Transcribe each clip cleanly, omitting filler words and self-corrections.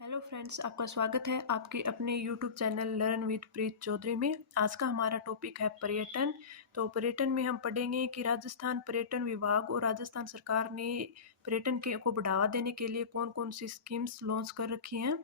Hello friends, आपका स्वागत है आपके अपने यूट्यूब चैनल लर्न विद प्रीत चौधरी में। आज का हमारा टॉपिक है पर्यटन। तो पर्यटन में हम पढ़ेंगे कि राजस्थान पर्यटन विभाग और राजस्थान सरकार ने पर्यटन को बढ़ावा देने के लिए कौन कौन सी स्कीम्स लॉन्च कर रखी हैं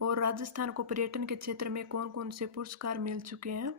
और राजस्थान को पर्यटन के क्षेत्र में कौन कौन से पुरस्कार मिल चुके हैं।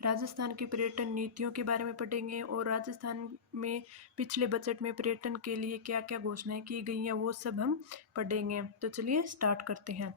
राजस्थान की पर्यटन नीतियों के बारे में पढ़ेंगे और राजस्थान में पिछले बजट में पर्यटन के लिए क्या क्या घोषणाएं की गई हैं वो सब हम पढ़ेंगे। तो चलिए स्टार्ट करते हैं।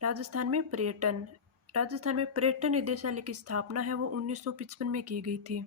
राजस्थान में पर्यटन निदेशालय की स्थापना है वो 1955 में की गई थी।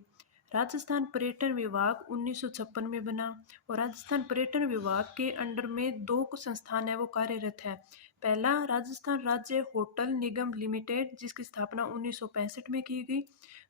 राजस्थान पर्यटन विभाग 1956 में बना और राजस्थान पर्यटन विभाग के अंडर में दो संस्थान है वो कार्यरत है। पहला राजस्थान राज्य होटल निगम लिमिटेड जिसकी स्थापना 1965 में की गई।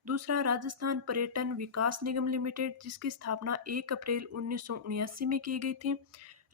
दूसरा राजस्थान पर्यटन विकास निगम लिमिटेड जिसकी स्थापना 1 अप्रैल 1979 में की गई थी।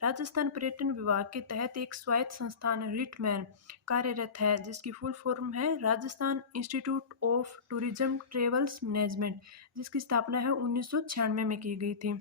राजस्थान पर्यटन विभाग के तहत एक स्वायत्त संस्थान रिटमैन कार्यरत है जिसकी फुल फॉर्म है Rajasthan institute of tourism travels management जिसकी स्थापना है 1996 में की गई थी।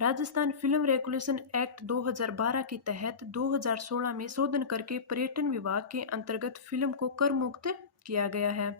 राजस्थान फिल्म रेगुलेशन एक्ट 2012 के तहत 2016 में शोधन करके पर्यटन विभाग के अंतर्गत फिल्म को कर मुक्त किया गया है।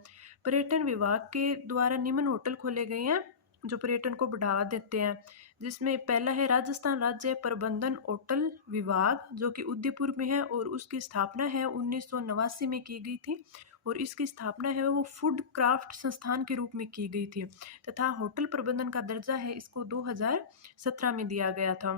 पर्यटन विभाग के द्वारा निम्न होटल खोले गए हैं जो पर्यटन को बढ़ावा देते हैं, जिसमें पहला है राजस्थान राज्य प्रबंधन होटल विभाग जो कि उदयपुर में है और उसकी स्थापना है 1989 में की गई थी और इसकी स्थापना है वो फूड क्राफ्ट संस्थान के रूप में की गई थी तथा होटल प्रबंधन का दर्जा है इसको 2017 में दिया गया था।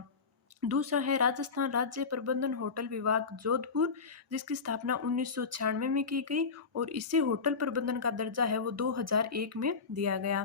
दूसरा है राजस्थान राज्य प्रबंधन होटल विभाग जोधपुर जिसकी स्थापना 1996 में की गई और इसे होटल प्रबंधन का दर्जा है वो 2001 में दिया गया।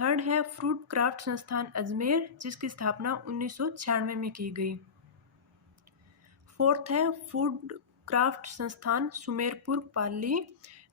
थर्ड है फूड क्राफ्ट संस्थान अजमेर जिसकी स्थापना 1996 में की गई। फोर्थ है फूड क्राफ्ट संस्थान सुमेरपुर पाली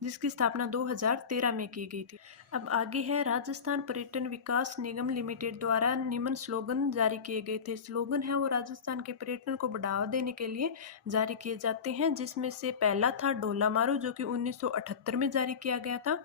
जिसकी स्थापना 2013 में की गई थी। अब आगे है राजस्थान पर्यटन विकास निगम लिमिटेड द्वारा निम्न स्लोगन जारी किए गए थे। स्लोगन है वो राजस्थान के पर्यटन को बढ़ावा देने के लिए जारी किए जाते हैं, जिसमें से पहला था डोला मारो जो कि 1978 में जारी किया गया था।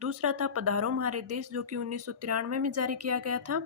दूसरा था पधारो हमारे देश जो कि 1993 में जारी किया गया था।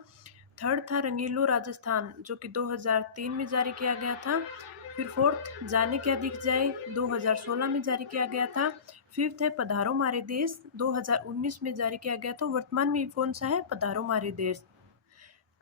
थर्ड था रंगीलो राजस्थान जो कि 2003 में जारी किया गया था। फिर फोर्थ जाने क्या दिख जाए 2016 में जारी किया गया था। फिफ्थ है पधारो मारे देश 2019 में जारी किया गया था। वर्तमान में कौन सा है पधारो मारे देश।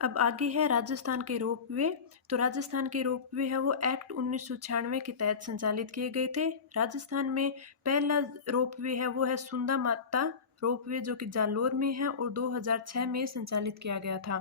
अब आगे है राजस्थान के रोपवे। तो राजस्थान के रोपवे है वो एक्ट 1996 के तहत संचालित किए गए थे। राजस्थान में पहला रोपवे है वो है सुंदा माता रोपवे जो कि जालोर में है और 2006 में संचालित किया गया था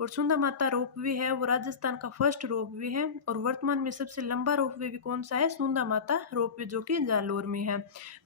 और सुंदा माता रोपवे है वो राजस्थान का फर्स्ट रोपवे है और वर्तमान में सबसे लंबा रोपवे भी कौन सा है सुंदा माता रोपवे जो कि जालोर में है।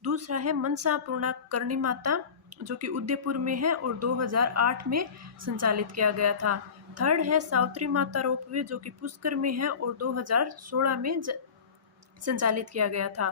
दूसरा है मनसा पूर्णा करणी माता जो कि उदयपुर में है और 2008 में संचालित किया गया था। थर्ड है सावित्री माता रोपवे जो कि पुष्कर में है और 2016 में संचालित किया गया था।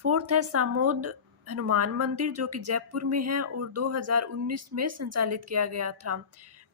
फोर्थ है सामोद हनुमान मंदिर जो कि जयपुर में है और 2019 में संचालित किया गया था।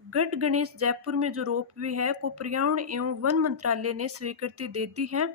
गढ़ गणेश जयपुर में जो रोपवे है को पर्यावरण एवं वन मंत्रालय ने स्वीकृति दे दी है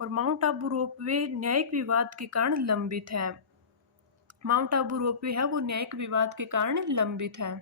और माउंट आबू रोपवे न्यायिक विवाद के कारण लंबित है। माउंट आबू रोपवे है वो न्यायिक विवाद के कारण लंबित है।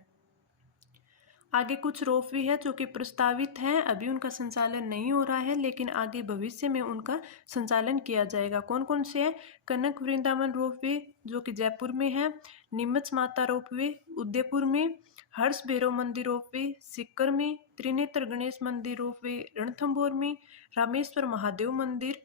आगे कुछ रोपवे है जो कि प्रस्तावित हैं, अभी उनका संचालन नहीं हो रहा है लेकिन आगे भविष्य में उनका संचालन किया जाएगा। कौन कौन से हैं? कनक वृंदावन रोपवे जो कि जयपुर में है, नीमच माता रोपवे उदयपुर में, हर्ष भैरव मंदिर रोपवे सीकर में, त्रिनेत्र गणेश मंदिर रोपवे रणथंभौर में, रामेश्वर महादेव मंदिर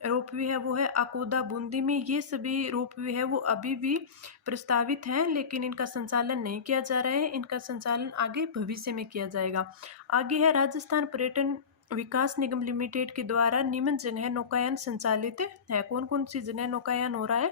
रोपवे है वो है अकोदा बूंदी में। ये सभी रोपवे है वो अभी भी प्रस्तावित हैं लेकिन इनका संचालन नहीं किया जा रहा है, इनका संचालन आगे भविष्य में किया जाएगा। आगे है राजस्थान पर्यटन विकास निगम लिमिटेड के द्वारा निम्न जगह नौकायन संचालित है। कौन कौन सी जगह नौकायन हो रहा है?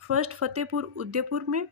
फर्स्ट फतेहपुर उदयपुर में,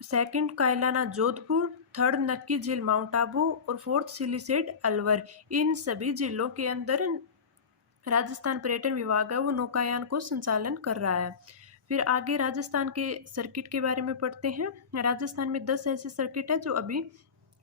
सेकंड कायलाना जोधपुर, थर्ड नक्की झील माउंट आबू और फोर्थ सिलीसेट अलवर। इन सभी जिलों के अंदर राजस्थान पर्यटन विभाग है वो नौकायान को संचालन कर रहा है। फिर आगे राजस्थान के सर्किट के बारे में पढ़ते हैं। राजस्थान में 10 ऐसे सर्किट है जो अभी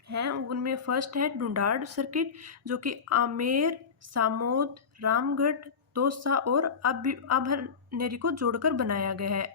हैं, उनमें फर्स्ट है ढूंढाड़ सर्किट जो कि आमेर, सामोद, रामगढ़, दौसा और अभरनेरी को जोड़कर बनाया गया है।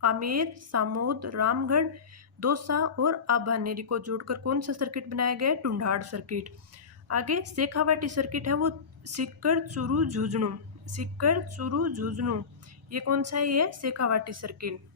आमेर, सामोद, रामगढ़, दौसा और अभरनेरी को जोड़कर कौन सा सर्किट बनाया गया है? ढूंढाड़ सर्किट। आगे शेखावाटी सर्किट है वो सीकर, चूरू, झुंझुनू सिक्कर, चूरू, झुंझुनू, ये कौन सा है? ये शेखावाटी सर्किट।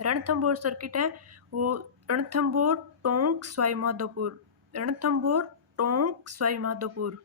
रणथंभौर सर्किट है वो रणथंभौर, टोंक, सवाई माधोपुर, रणथंभौर, टोंक, सवाई माधोपुर,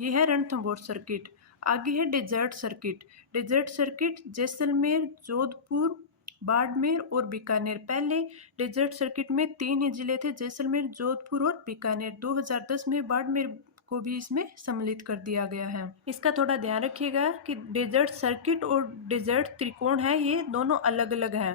ये है रणथंभौर सर्किट। आगे है desert circuit. Desert circuit Jaisalmer, Jodhpur, Barmer और बीकानेर। पहले डेजर्ट सर्किट में 3 ही जिले थे, जैसलमेर, जोधपुर और बीकानेर। 2010 में बाड़मेर को भी इसमें सम्मिलित कर दिया गया है। इसका थोड़ा ध्यान रखिएगा कि डेजर्ट सर्किट और डेजर्ट त्रिकोण है, ये दोनों अलग अलग हैं।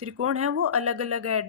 त्रिकोण है वो अलग अलग है।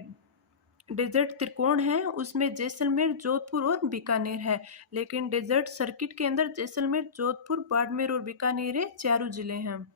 डेजर्ट त्रिकोण है उसमें जैसलमेर, जोधपुर और बीकानेर है, लेकिन डेजर्ट सर्किट के अंदर जैसलमेर, जोधपुर, बाड़मेर और बीकानेर ये चारों जिले हैं।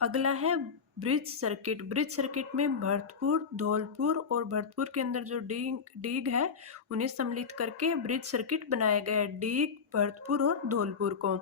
अगला है ब्रिज सर्किट। ब्रिज सर्किट में भरतपुर, धौलपुर और भरतपुर के अंदर जो डीग है उन्हें सम्मिलित करके ब्रिज सर्किट बनाया गया है, डीग, भरतपुर और धौलपुर को।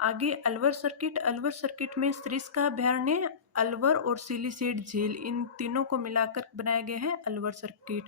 आगे अलवर सर्किट। अलवर सर्किट में सरिस्का अभयारण्य, अलवर और सिलीसेट झील, इन तीनों को मिलाकर बनाया गया है अलवर सर्किट।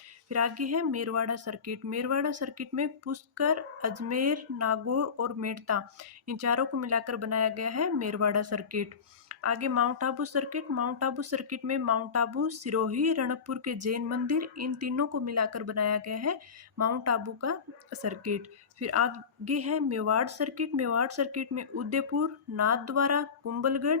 फिर आगे है मेरवाड़ा सर्किट। मेरवाड़ा सर्किट में पुष्कर, अजमेर, नागौर और मेड़ता, इन चारों को मिलाकर बनाया गया है मेरवाड़ा सर्किट। आगे mount Abu circuit. Mount Abu circuit में माउंट आबू, सिरोही, रणकपुर के जैन मंदिर, इन तीनों को मिलाकर बनाया गया है माउंट आबू का सर्किट। फिर आगे है मेवाड़ सर्किट। मेवाड़ सर्किट में उदयपुर, नाथद्वारा, कुंभलगढ़,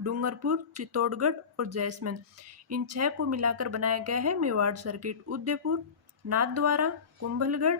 डूंगरपुर, चित्तौड़गढ़ और जैसमंद, इन 6 को मिलाकर बनाया गया है मेवाड़ सर्किट। उदयपुर, नाथद्वारा, कुंभलगढ़,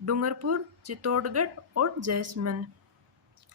डूंगरपुर, चित्तौड़गढ़ और जैसमंद।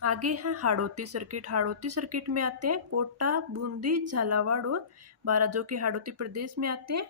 आगे है हाड़ौती सर्किट। हाड़ौती सर्किट में आते हैं कोटा, बूंदी, झालावाड़ और बारां, जो कि हाड़ौती प्रदेश में आते हैं।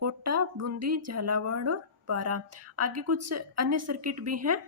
कोटा, बूंदी, झालावाड़ और बारां। आगे कुछ अन्य सर्किट भी हैं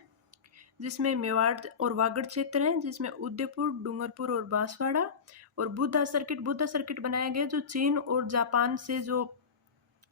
जिसमें मेवाड़ और वागड़ क्षेत्र हैं, जिसमें उदयपुर, डूंगरपुर और बांसवाड़ा। और बुद्धा सर्किट। बुद्धा सर्किट बनाया गया जो चीन और जापान से जो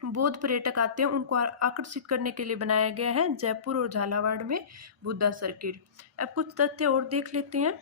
बौद्ध पर्यटक आते हैं उनको आकर्षित करने के लिए बनाया गया है, जयपुर और झालावाड़ में बुद्धा सर्किट। अब कुछ तथ्य और देख लेते हैं।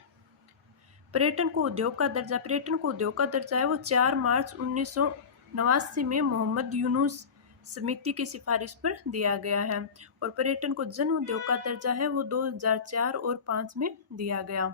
पर्यटन को उद्योग का दर्जा। पर्यटन को उद्योग का दर्जा है वो 4 मार्च 1989 में मोहम्मद यूनुस समिति की सिफारिश पर दिया गया है। और पर्यटन को जन उद्योग का दर्जा है वो 2004 और 5 में दिया गया।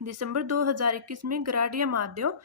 दिसंबर 2021 में गराडिया महादेव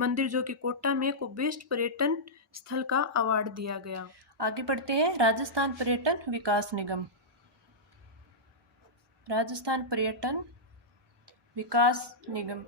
मंदिर जो कि कोटा में को बेस्ट पर्यटन स्थल का अवार्ड दिया गया। आगे बढ़ते हैं राजस्थान पर्यटन विकास निगम। राजस्थान पर्यटन विकास निगम,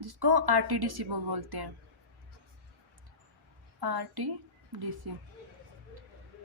जिसको आरटीडीसी बोलते हैं, आरटीडीसी।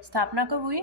स्थापना कब हुई?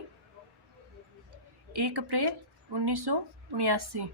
1 अप्रैल 1979।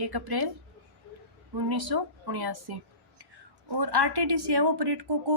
1 अप्रैल 1979। और आरटीडीसी है वो पर्यटकों को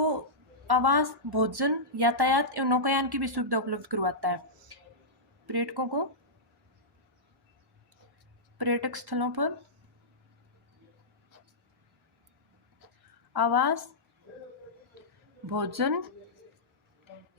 आवास, भोजन, यातायात एवं नौकायान की भी सुविधा उपलब्ध करवाता है। पर्यटकों को पर्यटक स्थलों पर आवास, भोजन,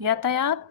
यातायात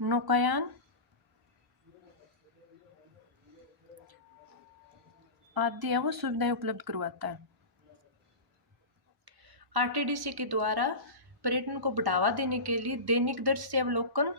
नौकायान आदि है वो सुविधाएं उपलब्ध करवाता है। आरटीडीसी के द्वारा पर्यटन को बढ़ावा देने के लिए दैनिक दृश्य अवलोकन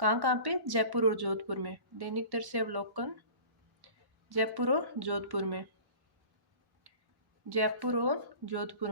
कहाँ पे? जयपुर और जोधपुर में। दैनिक दृश्य अवलोकन जयपुर और जोधपुर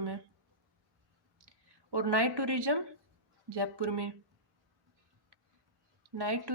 में। और नाइट टूरिज्म जयपुर में। नाइट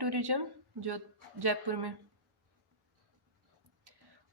टूरिज्म जो जयपुर में।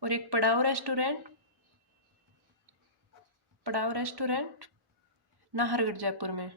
और एक पड़ाव रेस्टोरेंट नाहरगढ़ जयपुर में।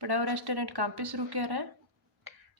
पड़ाव रेस्टोरेंट कहाँ पे शुरू किया रहा है?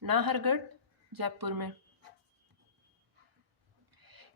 नाहरगढ़ जयपुर में।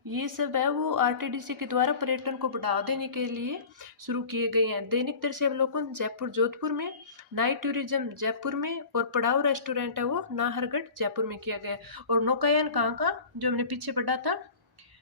ये सब है वो आरटीडीसी के द्वारा पर्यटन को बढ़ावा देने के लिए शुरू किए गए हैं। दैनिक दृश्य अवलोकन जयपुर जोधपुर में, नाइट टूरिज्म जयपुर में और पड़ाव रेस्टोरेंट है वो नाहरगढ़ जयपुर में किया गया है। और नौकायन कहाँ का, जो हमने पीछे पढ़ा था,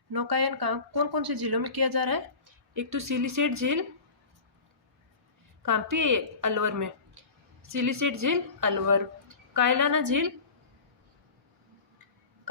नौकायन कहाँ कौन कौन से जिलों में किया जा रहा है? एक तो सिलीसेट झील, कहाँ पे? अलवर में। सिलीसेट झील अलवर। कायलाना झील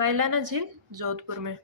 कायलाना झील जोधपुर में।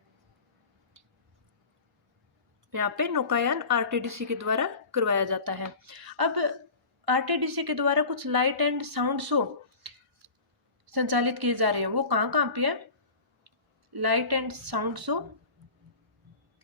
यहाँ पे नौकायान आरटीडीसी के द्वारा करवाया जाता है। अब आरटीडीसी के द्वारा कुछ लाइट एंड साउंड शो संचालित किए जा रहे हैं, वो कहाँ कहाँ पे है? Light and sound show,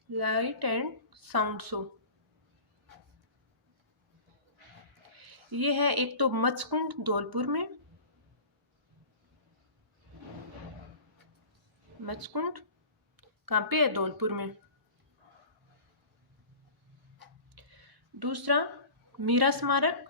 light and sound show ये है एक तो मचकुंड धौलपुर में, मचकुंड कहाँ पे है? धौलपुर में। दूसरा मीरा स्मारक,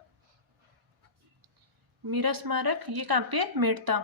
मीरा स्मारक ये कहाँ पे है? मेड़ता,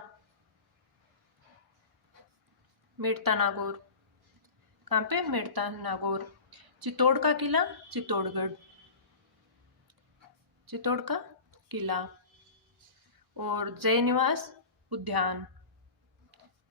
मेड़ता नागौर, कहाँ पे? मेड़ता नागौर। चित्तौड़ का किला, चित्तौड़गढ़, चित्तौड़ का किला। और जय निवास उद्यान,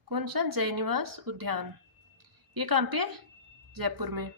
कौन सा? जय निवास उद्यान, ये कहाँ पे है? जयपुर में,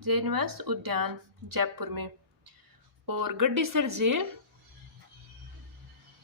जय निवास उद्यान जयपुर में। और गड्डीसर झील,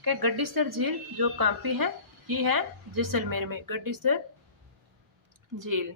क्या? गड्डीसर झील जो कहाँ पे है? ये है जैसलमेर में, गड्डीसर झील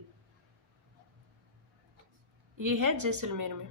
ये है जैसलमेर में।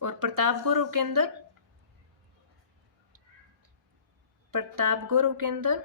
और प्रताप गौरव केंद्र, प्रताप गौरव केंद्र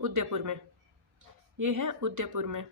उदयपुर में, ये है उदयपुर में।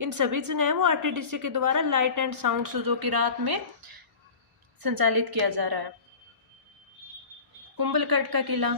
इन सभी जगह है वो आरटीडीसी के द्वारा लाइट एंड साउंड शो जो कि रात में संचालित किया जा रहा है। कुंभलगढ़ का किला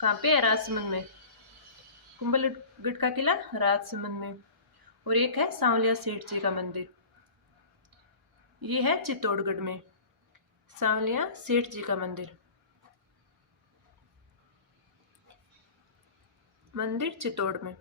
कहाँ पे है? राजसमंद में, कुंभलगढ़ का किला राजसमंद में। और एक है सांवलिया सेठ जी का मंदिर, ये है चित्तौड़गढ़ में, सांवलिया सेठ जी का मंदिर, मंदिर चित्तौड़ में।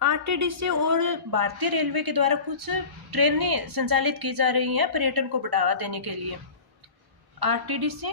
आरटीडीसी और भारतीय रेलवे के द्वारा कुछ ट्रेनें संचालित की जा रही हैं पर्यटन को बढ़ावा देने के लिए। आरटीडीसी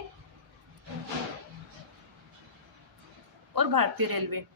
और भारतीय रेलवे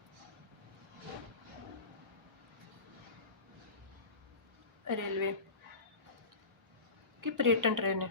की पर्यटन ट्रेनें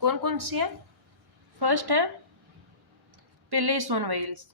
कौन कौन सी है? फर्स्ट है palace on wheels,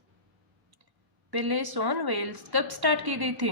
palace on wheels कब स्टार्ट की गई थी?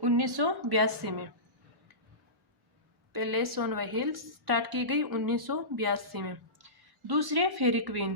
1982 में, पैलेस ऑन व्हील्स स्टार्ट की गई 1982 में। दूसरी फेरी क्वीन,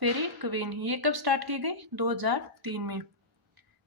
फेरी क्वीन ये कब स्टार्ट की गई? 2003 में।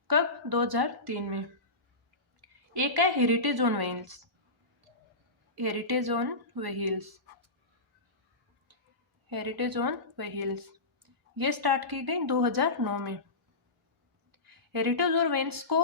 कब? 2003 में। एक है heritage on wheels, heritage on wheels, heritage on wheels ये स्टार्ट की गई 2009 में। हेरिटेज ऑन व्हील्स को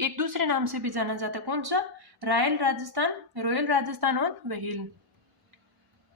एक दूसरे नाम से भी जाना जाता है, कौन सा? Royal Rajasthan on wheel,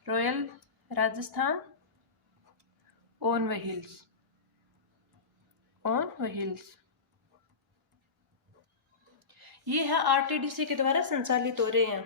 royal Rajasthan on wheels, on wheels ये है आरटीडीसी के द्वारा संचालित हो रहे हैं।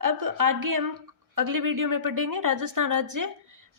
अब आगे हम अगले वीडियो में पढ़ेंगे राजस्थान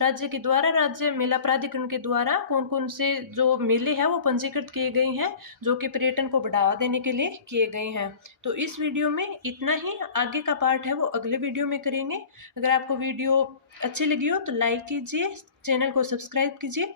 राज्य के द्वारा, राज्य मेला प्राधिकरण के द्वारा कौन कौन से जो मेले हैं वो पंजीकृत किए गए हैं जो कि पर्यटन को बढ़ावा देने के लिए किए गए हैं। तो इस वीडियो में इतना ही, आगे का पार्ट है वो अगले वीडियो में करेंगे। अगर आपको वीडियो अच्छी लगी हो तो लाइक कीजिए, चैनल को सब्सक्राइब कीजिए।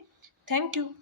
Thank you.